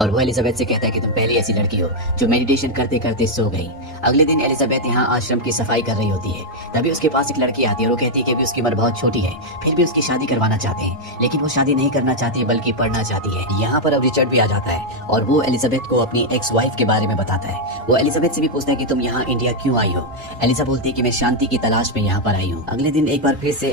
और वो एलिजाबेथ से कहता है कि तुम पहली ऐसी लड़की हो जो मेडिटेशन करते करते सो गई। अगले दिन एलिजाबेथ यहाँ आश्रम की सफाई कर रही होती है। तभी उसके पास एक लड़की आती है और वो कहती है कि अभी उसकी उम्र बहुत छोटी है, फिर भी उसकी शादी करवाना चाहते हैं, लेकिन वो शादी नहीं करना चाहती है बल्कि पढ़ना चाहती है। यहाँ पर अब रिचर्ड भी आ जाता है और वो एलिजाबेथ को अपनी एक्स वाइफ के बारे में बताता है। वो एलिजाबेथ से भी पूछता है कि तुम यहाँ इंडिया क्यों आई हो। एलिजा बोलती है कि मैं शांति की तलाश में यहाँ पर आई हूँ। अगले दिन एक बार फिर से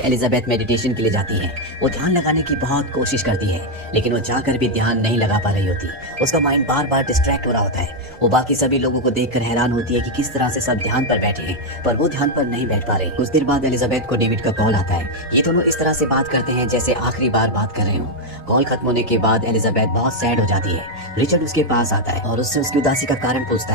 एलिजाबेथ मेडिटेशन के लिए जाती है। वो ध्यान लगाने की बहुत कोशिश करती है, लेकिन वो जाकर भी ध्यान नहीं लगा पा रही होती। उसका माइंड बार बार डिस्ट्रैक्ट हो रहा होता है। वो बाकी सभी लोगों को देखकर हैरान होती है कि किस तरह से सब ध्यान पर बैठे हैं, पर वो ध्यान पर नहीं बैठ पा रहे। कुछ देर बाद एलिजाबेथ को डेविड का कॉल आता है। ये दोनों इस तरह से बात करते हैं जैसे आखिरी बार बात कर रहे हो। कॉल खत्म होने के बाद एलिजाबेथ बहुत सैड हो जाती है। रिचर्ड उसके पास आता है और उससे उसकी उदासी का कारण पूछता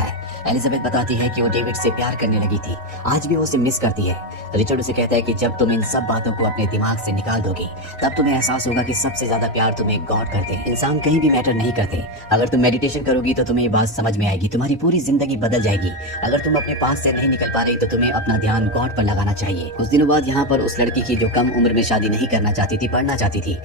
है। एलिजाबेथ बताती है कि वो डेविड से प्यार करने लगी थी, आज भी वो उसे मिस करती है। रिचर्ड उसे कहता है कि जब तुम इन सब बातों को अपने दिमाग से निकाल दोगी तब तुम्हें एहसास होगा कि सबसे ज्यादा प्यार तुम्हें गॉड करते हैं, इंसान कहीं भी मैटर नहीं करते। अगर तुम मेडिटेशन करोगी तो तुम्हें ये बात समझ में आएगी, तुम्हारी पूरी जिंदगी बदल जाएगी। अगर तुम अपने पास से नहीं निकल पा रही तो तुम्हें अपना ध्यान गॉड पर लगाना चाहिए। कुछ दिनों बाद यहाँ पर उस लड़की की जो कम उम्र में शादी नहीं करना चाहती थी, पढ़ना चाहती थी,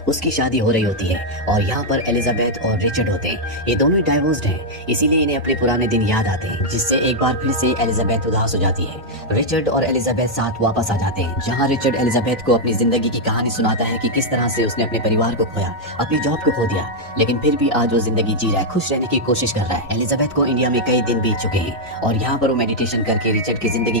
उसकी शादी हो रही होती है और यहाँ पर एलिजाबेथ और रिचर्ड होते हैं। ये दोनों डाइवोर्स्ड हैं, इसीलिए इन्हें अपने पुराने दिन याद आते हैं, जिससे एक बार फिर से एलिजाबेथ उदास हो जाती है। रिचर्ड और एलिजाबेथ साथ वापस आ जाते हैं, जहाँ रिचर्ड एलिजाबेथ को अपनी जिंदगी की कहानी सुनाता है कि किस तरह से उसने अपने परिवार को खोया, अपनी जॉब को खो दिया, लेकिन फिर भी आज वो जिंदगी जी रहा है, खुश रहने की कोशिश कर रहा है। एलिजाबेथ को इंडिया में कई दिन बीत चुके हैं और यहाँ पर वो मेडिटेशन करके रिचर्ड की जिंदगी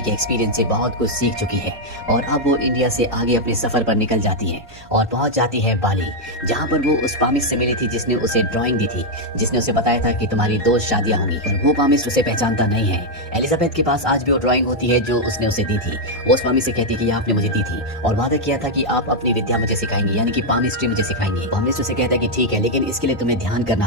के एक्सपीरियंस से बहुत कुछ सीख चुकी है और अब वो इंडिया से आगे अपने सफर पर निकल जाती है और पहुंच जाती है बाली, जहाँ पर वो उस पामिस्ट से मिली थी जिसने उसे ड्राइंग दी थी, जिसने उसे बताया था कि तुम्हारी 2 शादियां होंगी, पर वो पामिस्ट उसे पहचानता नहीं है। एलिजाबेथ के पास आज भी वो ड्राइंग होती है जो उसने उसे दी थी। वो उस पामिस्ट से कहती कि आपने मुझे दी थी और वादा किया था कि आप अपनी विद्या मुझे सिखाएंगे, यानी कि पामिस्ट्री मुझे सिखाएंगे। पामिस्ट उसे कहता है कि ठीक है, लेकिन इसके लिए तुम्हें ध्यान करना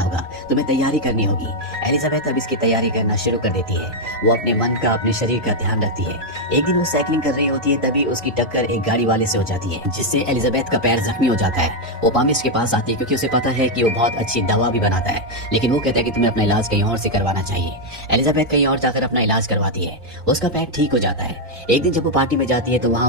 होगा, तुम्हें तैयारी करनी होगी। एलिजाबेथ अब इसकी तैयारी करना शुरू कर देती है। वो अपने मन का, अपने शरीर का ध्यान रखती है। एक दिन वो साइकिलिंग कर रही होती है, तभी उसकी टक्कर एक गाड़ी वाले से हो जाती है, जिससे एलिजाबेथ का पैर जख्मी हो जाता है। वो पामिस्ट के पास आती है क्योंकि उसे पता है कि वो बहुत अच्छी दवा भी बनाता है, लेकिन वो कहता है कि तुम्हें अपना इलाज कहीं और से करवाना चाहिए। एलिजाबेथ कहीं और जाकर अपना इलाज करवाती है, उसका पैर ठीक हो जाता है। एक दिन जब वो पार्टी में जाती है तो वहाँ